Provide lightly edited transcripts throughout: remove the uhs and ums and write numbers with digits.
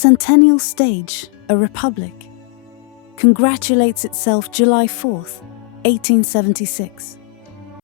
centennial stage, a republic, congratulates itself July 4th, 1876.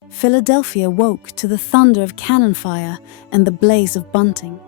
Philadelphia woke to the thunder of cannon fire and the blaze of bunting.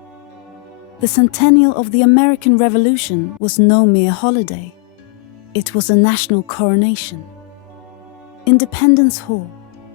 The centennial of the American Revolution was no mere holiday. It was a national coronation. Independence Hall,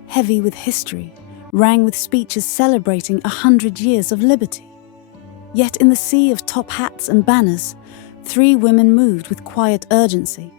heavy with history, rang with speeches celebrating 100 years of liberty. Yet in the sea of top hats and banners, 3 women moved with quiet urgency: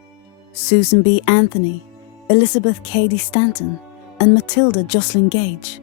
Susan B. Anthony, Elizabeth Cady Stanton, and Matilda Joslyn Gage.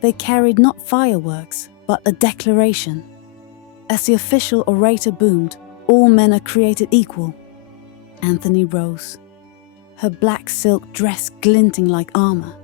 They carried not fireworks, but a declaration. As the official orator boomed, "All men are created equal," Anthony rose, her black silk dress glinting like armor.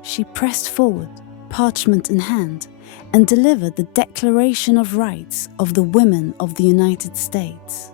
She pressed forward, parchment in hand, and delivered the Declaration of Rights of the Women of the United States.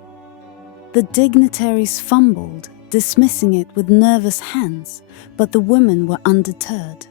The dignitaries fumbled, dismissing it with nervous hands, but the women were undeterred.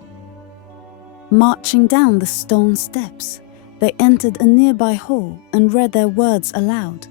Marching down the stone steps, they entered a nearby hall and read their words aloud.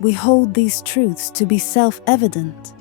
"We hold these truths to be self-evident,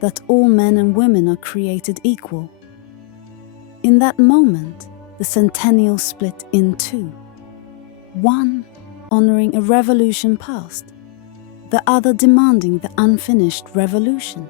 that all men and women are created equal." In that moment, the centennial split in 2. One honoring a revolution past, the other demanding the unfinished revolution.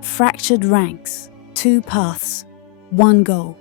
Fractured ranks, 2 paths, 1 goal.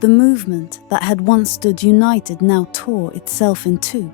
The movement that had once stood united now tore itself in 2.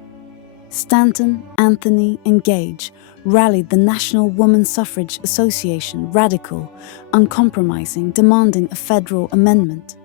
Stanton, Anthony, and Gage rallied the National Woman Suffrage Association, radical, uncompromising, demanding a federal amendment.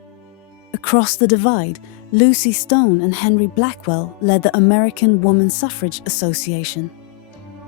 Across the divide, Lucy Stone and Henry Blackwell led the American Woman Suffrage Association.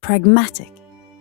Pragmatic,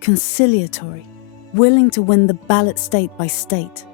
conciliatory, willing to win the ballot state by state.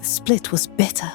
The split was bitter.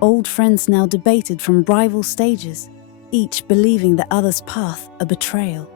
Old friends now debated from rival stages, each believing the other's path a betrayal.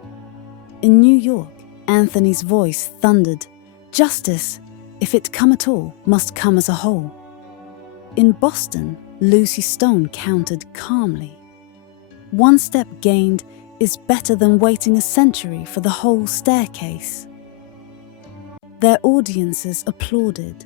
In New York, Anthony's voice thundered, "Justice, if it come at all, must come as a whole." In Boston, Lucy Stone countered calmly, "One step gained is better than waiting a century for the whole staircase." Their audiences applauded,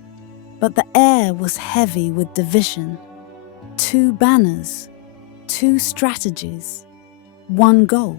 but the air was heavy with division. 2 banners, 2 strategies, 1 goal,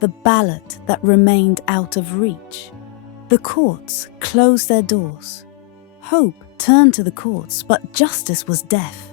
the ballot that remained out of reach. The courts closed their doors. Hope turned to the courts, but justice was deaf.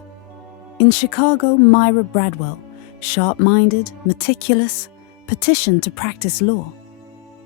In Chicago, Myra Bradwell, sharp-minded, meticulous, petitioned to practice law.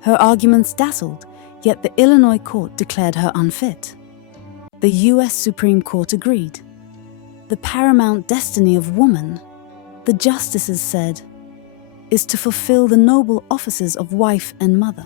Her arguments dazzled, yet the Illinois court declared her unfit. The U.S. Supreme Court agreed. The paramount destiny of woman, the justices said, is to fulfill the noble offices of wife and mother.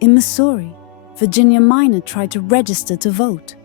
In Missouri, Virginia Minor tried to register to vote,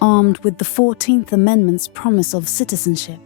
armed with the 14th Amendment's promise of citizenship.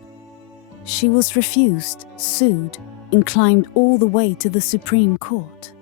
She was refused, sued, and climbed all the way to the Supreme Court.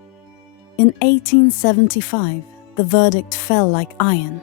In 1875, the verdict fell like iron.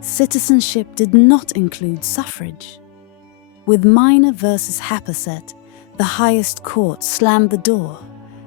Citizenship did not include suffrage. With Minor versus Happersett, the highest court slammed the door,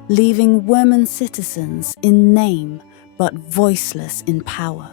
leaving women citizens in name but voiceless in power.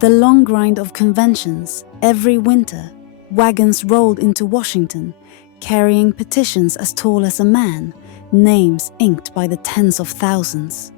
The long grind of conventions, every winter, wagons rolled into Washington, carrying petitions as tall as a man, names inked by the tens of thousands.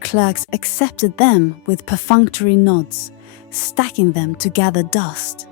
Clerks accepted them with perfunctory nods, stacking them to gather dust.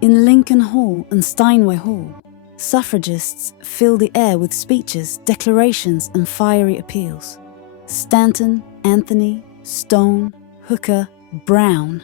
In Lincoln Hall and Steinway Hall, suffragists filled the air with speeches, declarations, and fiery appeals. Stanton, Anthony, Stone, Hooker, Brown.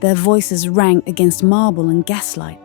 Their voices rang against marble and gaslight.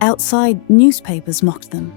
Outside, newspapers mocked them.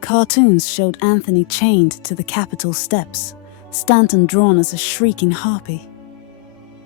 Cartoons showed Anthony chained to the Capitol steps, Stanton drawn as a shrieking harpy.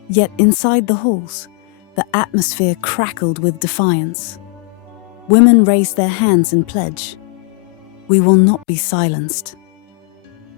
Yet inside the halls, the atmosphere crackled with defiance. Women raised their hands in pledge. "We will not be silenced.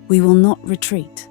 We will not retreat."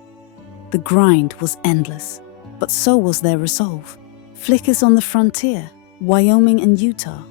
The grind was endless, but so was their resolve. Flickers on the frontier, Wyoming and Utah.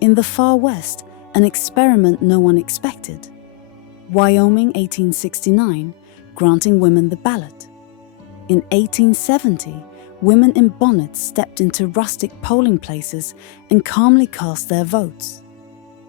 In the far west, an experiment no one expected. Wyoming 1869, granting women the ballot. In 1870, women in bonnets stepped into rustic polling places and calmly cast their votes.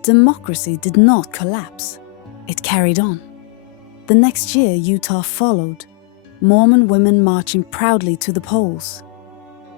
Democracy did not collapse. It carried on. The next year, Utah followed, Mormon women marching proudly to the polls.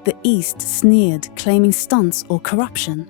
The East sneered, claiming stunts or corruption.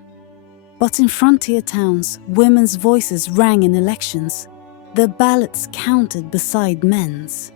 But in frontier towns, women's voices rang in elections. Their ballots counted beside men's.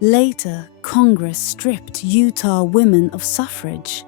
Later, Congress stripped Utah women of suffrage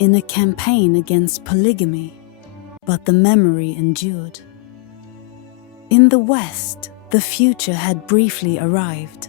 in a campaign against polygamy, but the memory endured. In the West, the future had briefly arrived.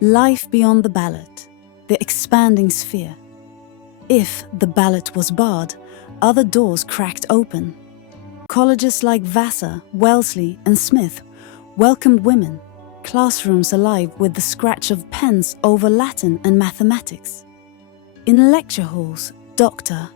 Life beyond the ballot, the expanding sphere. If the ballot was barred, other doors cracked open. Colleges like Vassar, Wellesley, and Smith welcomed women, classrooms alive with the scratch of pens over Latin and mathematics. In lecture halls, Dr.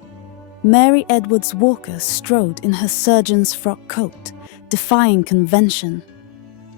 Mary Edwards Walker strode in her surgeon's frock coat, defying convention.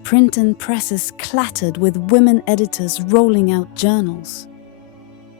Printing presses clattered with women editors rolling out journals.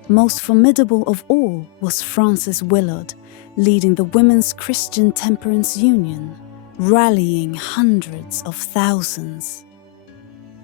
Most formidable of all was Frances Willard, leading the Women's Christian Temperance Union, rallying hundreds of thousands.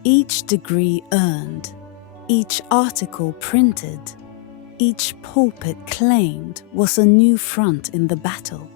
Each degree earned, each article printed, each pulpit claimed was a new front in the battle.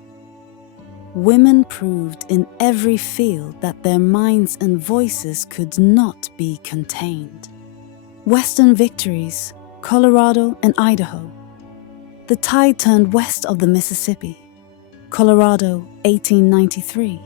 Women proved in every field that their minds and voices could not be contained. Western victories, Colorado and Idaho. The tide turned west of the Mississippi. Colorado, 1893.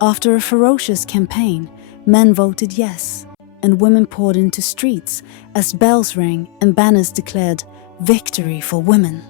After a ferocious campaign, men voted yes, and women poured into streets as bells rang and banners declared victory for women.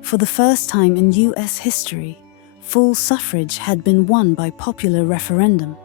For the first time in U.S. history, full suffrage had been won by popular referendum.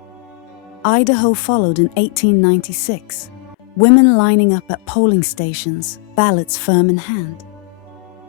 Idaho followed in 1896, women lining up at polling stations, ballots firm in hand.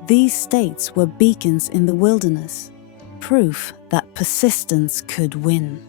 These states were beacons in the wilderness, proof that persistence could win.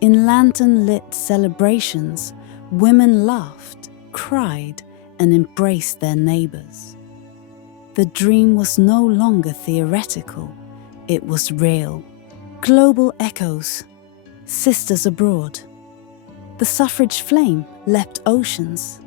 In lantern-lit celebrations, women laughed, cried, and embraced their neighbors. The dream was no longer theoretical. It was real. Global echoes, sisters abroad. The suffrage flame leapt oceans.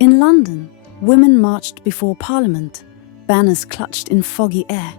In London, women marched before Parliament, banners clutched in foggy air.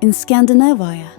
In Scandinavia,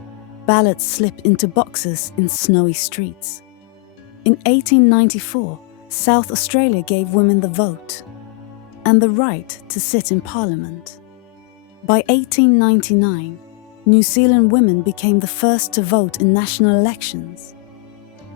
ballots slipped into boxes in snowy streets. In 1894, South Australia gave women the vote and the right to sit in Parliament. By 1899, New Zealand women became the first to vote in national elections.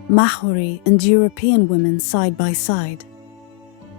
Maori and European women side by side.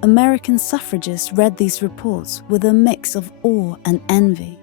American suffragists read these reports with a mix of awe and envy.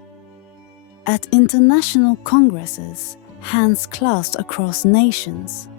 At international congresses, hands clasped across nations.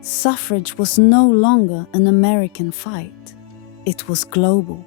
Suffrage was no longer an American fight. It was global.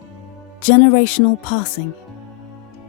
Generational passing.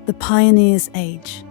The pioneers' age.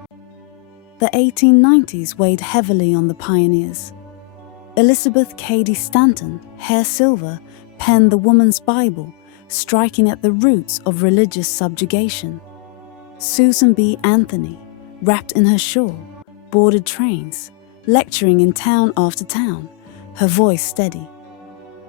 The 1890s weighed heavily on the pioneers. Elizabeth Cady Stanton, hair silver, penned the Woman's Bible, striking at the roots of religious subjugation. Susan B. Anthony, wrapped in her shawl, boarded trains, lecturing in town after town, her voice steady.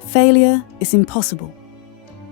Failure is impossible.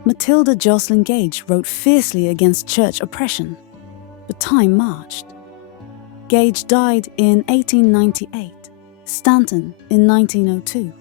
Matilda Joslyn Gage wrote fiercely against church oppression, but time marched. Gage died in 1898, Stanton in 1902.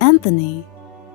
Anthony,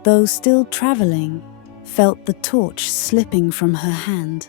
though still traveling, felt the torch slipping from her hand.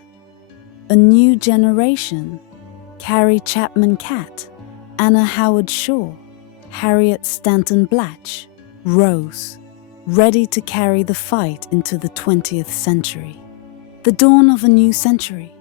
A new generation, Carrie Chapman Catt, Anna Howard Shaw, Harriet Stanton Blatch, rose, ready to carry the fight into the 20th century. The dawn of a new century.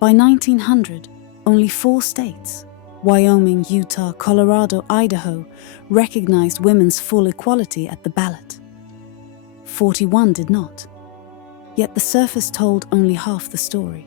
By 1900, only 4 states, Wyoming, Utah, Colorado, Idaho, recognized women's full equality at the ballot. 41 did not. Yet the surface told only half the story.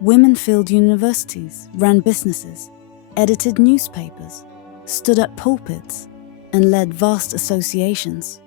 Women filled universities, ran businesses, edited newspapers, stood at pulpits, and led vast associations.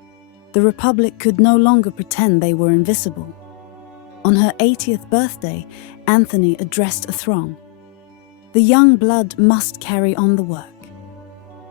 The Republic could no longer pretend they were invisible. On her 80th birthday, Anthony addressed a throng. The young blood must carry on the work.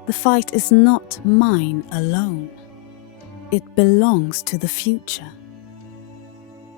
The fight is not mine alone. It belongs to the future.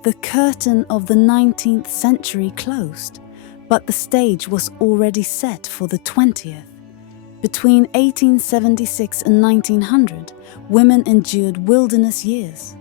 The curtain of the 19th century closed, but the stage was already set for the 20th. Between 1876 and 1900, women endured wilderness years,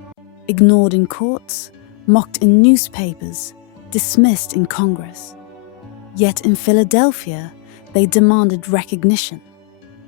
ignored in courts, mocked in newspapers, dismissed in Congress. Yet in Philadelphia, they demanded recognition.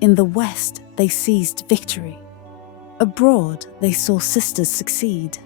In the West, they seized victory. Abroad, they saw sisters succeed.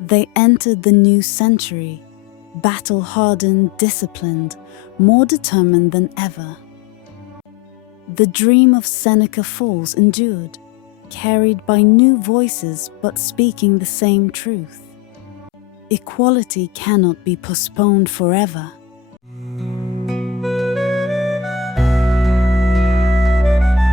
They entered the new century, battle-hardened, disciplined, more determined than ever. The dream of Seneca Falls endured, carried by new voices but speaking the same truth. Equality cannot be postponed forever.